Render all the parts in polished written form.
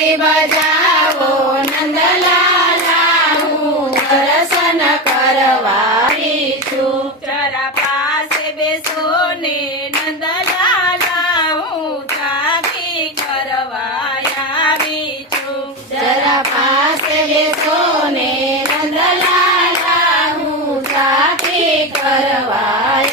બંસી બજાવો નંદલાલા હું દર્શન કરવા આવી છું. જરા પાસે બેસો ને નંદલાલા હું ચાકી કરવા આવી છું. જરા પાસે બેસો ને નંદલાલા હું સાથી કરવા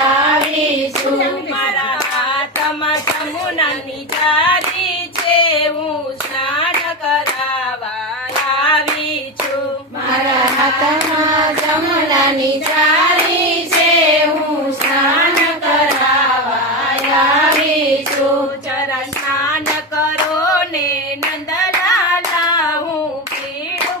આવી છું. મારા હાથમાં જમુનાની જારી છે હું સ્નાન કરાવવા આવી છું. મારા હાથમાં જમનાની જારી છે હું સ્નાન કરાવવા આવી છું. જરા સ્નાન કરો ને નંદલાલા હું પીળું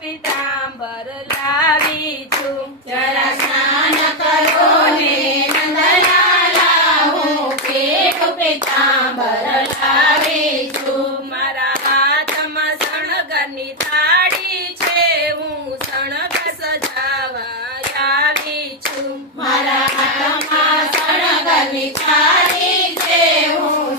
પીતાંબર લાવી છું. જરા સ્નાન કરો ને નંદલાલા હું પીળું પીતાંબર લાવી છું. મારા હાથમાં શણગારની થાળી છે હું શણગ સજાવા આવી છું. મારા હાથમાં શણગારની થાળી છે હું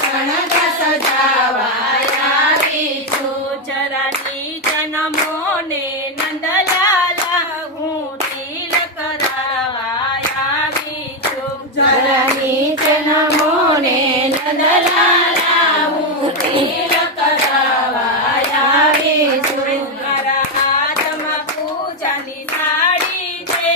શણગ સજાવા આવી છું. જરા નીચે નમો ને નંદલાલા હું તિલક કરાવવા આવી છું. જરા નીચે નમો ને નંદલાલા હું તિલક કરાવવા આવી છું. મારા હાથમાં પૂજાની થાળી છે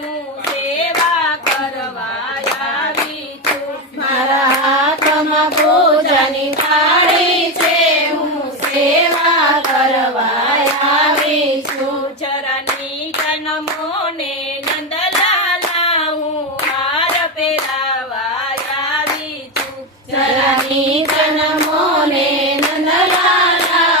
હું સેવા કરવા આવી છું. મારા હાથમાં પૂજાની થાળી છે હું સેવા કરવા આવી છું. જરા નીચે નમો ને નંદલાલા હું હાર પહેરાવા આવી છું. જરા નીચે નમો ને નંદલાલા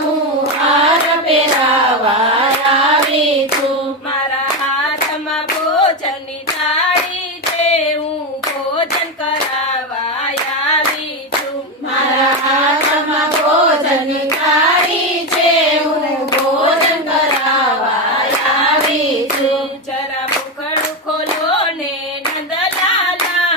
હું હાર પહેરાવા આવી છું. મારા હાથમાં ભોજનની થાળી છે હું ભોજન કરાવવા આવી છું. મારા હાથમાં ભોજનની થાળી છે હું ભોજન કરાવવા આવી છું. જરા મુખડું ખોલો ને નંદલાલા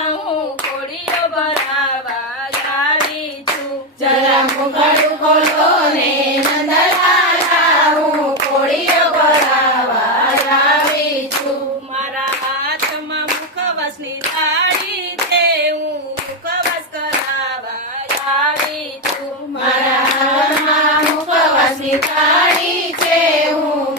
હું કોળીઓ ભરાવા આવી છું. જરા મુખડું ખોલો ને નંદલાલા હું કોળીઓ ભરાવા આવી છું. મારા હાથમાં મુખવાસની થાળી છે હું મુખવાસ કરાવવા આવી છું. મારા હાથમાં મુખવાસની થાળી છે હું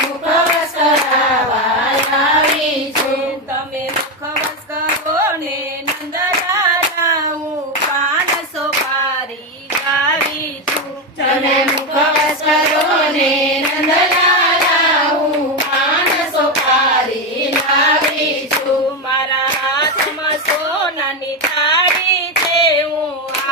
મુખવાસ કરાવવા આવી છું. તમે મુખવાસ કરો ને નંદલાલા હું પાન સોપારી આવી છું. તમે મુખવાસ કરો ને નંદલાલા હું પાન સોપારી લાવી છું. મારા હાથમાં સોનાની થાળી છે હું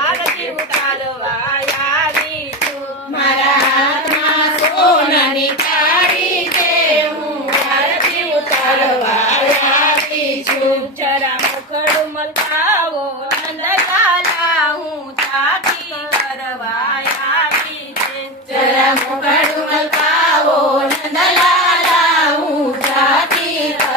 આરતી ઉતારવા આવી છું. મારા હાથમાં સોનાની થાળી છે હું આરતી ઉતારવા આવી છું. જરા મુખડું મલકાવો નંદલાલા હું ચાકી કરવા આવી છે. જરા મુખડું મલકાવો નંદલાલા